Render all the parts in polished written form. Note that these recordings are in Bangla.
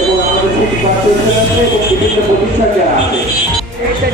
এবং আমাদের সিটি কর্পোরেশন আছে এবং বিভিন্ন প্রতিষ্ঠান যারা আছে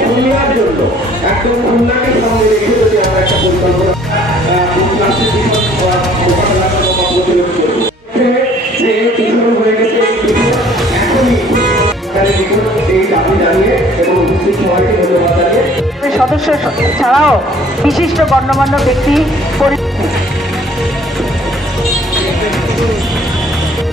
খুলনার জন্য একদম খুলনাকে সামনে রেখে যদি আমরা একটা পরিকল্পনা প্লাস্টিক প্রতিরোধ করবো যে দূষণ হয়ে গেছে এখনই এই দাবি জানিয়ে এবং উপস্থিত সবাইকে ধন্যবাদ জানিয়ে সদস্য ছাড়াও বিশিষ্ট গণ্যমান্য ব্যক্তি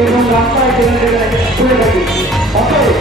এবং রাস্তায় খুলে থাকি অতএব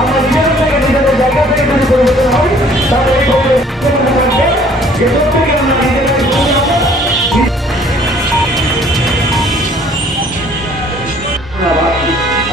আমরা নিজেদের থেকে নিজেদের জায়গা থেকে যদি পরিবর্তন হয় তাহলে এই ভেতর থেকে আমরা নিজেদের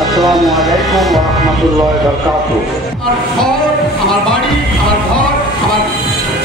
আসসালামু আলাইকুম ওয়া রাহমাতুল্লাহি ওয়া বারাকাতুহু। আমার ঘর, আমার বাড়ি, আমার ঘর, আমার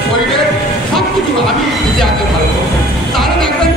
পরিবেশ সবকিছু আমি নিজে আনতে পারবো, তাহলে দেখবেন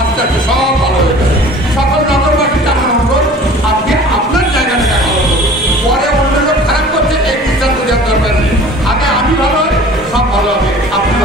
আস্তে আস্তে সব ভালো হয়ে যাবে। সকল নগরবাসীকে আমার অনুরোধ, আপনি আপনার জায়গাটা দেখা হলো, পরে অন্য লোক খারাপ করছে এই সিদ্ধান্ত দেওয়ার দরকার নেই। আগে আমি ভালো হই, সব ভালো হবে। আপনার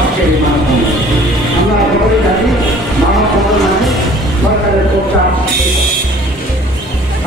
আজকে আমরা সকলে জানি মানব সম্পদ মানে সরকারের প্রচার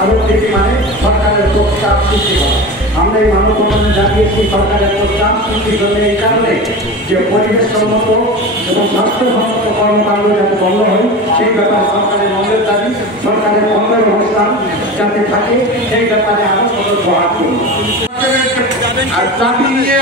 আলোকনীতি মানে সরকারের প্রস্তাব সৃষ্টি করা। আমরা এই মানব সম্পদে জানিয়েছি সরকারের প্রস্তাব সৃষ্টি করলে এই কারণে যে পরিবেশ সম্মত এবং স্বাস্থ্যসম্মত কর্মকাণ্ড যাতে বন্ধ হয় সেই ব্যাপারে সরকারের মনের দাবি, সরকারের অন্যান্য অবস্থান যাতে থাকে সেই ব্যাপারে আরো সতর্ক হাত করুন। আর দাবি নিয়ে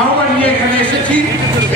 আহ্বান নিয়ে এখানে এসেছি।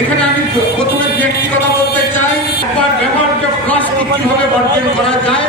এখানে আমি প্রথমে ব্যক্তি কথা বলতে চাই, একবার ব্যবহার্য প্লাস্টিক কিভাবে বর্জন করা যায়,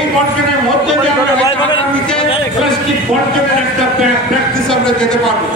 এই বর্জনের মধ্যে দিয়ে আমরা আগামীতে প্লাস্টিক বর্জনের একটা প্র্যাকটিস আমরা যেতে পারবো।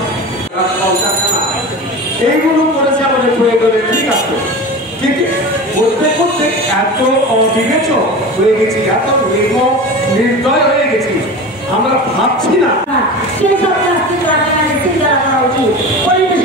এইগুলো করেছে আমাদের প্রয়োজনে ঠিক আছে, কিন্তু করতে করতে এত অবিবেচ হয়ে গেছি, এত নির্দয় হয়ে গেছি, আমরা ভাবছি না সেই সব প্লাস্টিক রাখা উচিত, পরিবেশ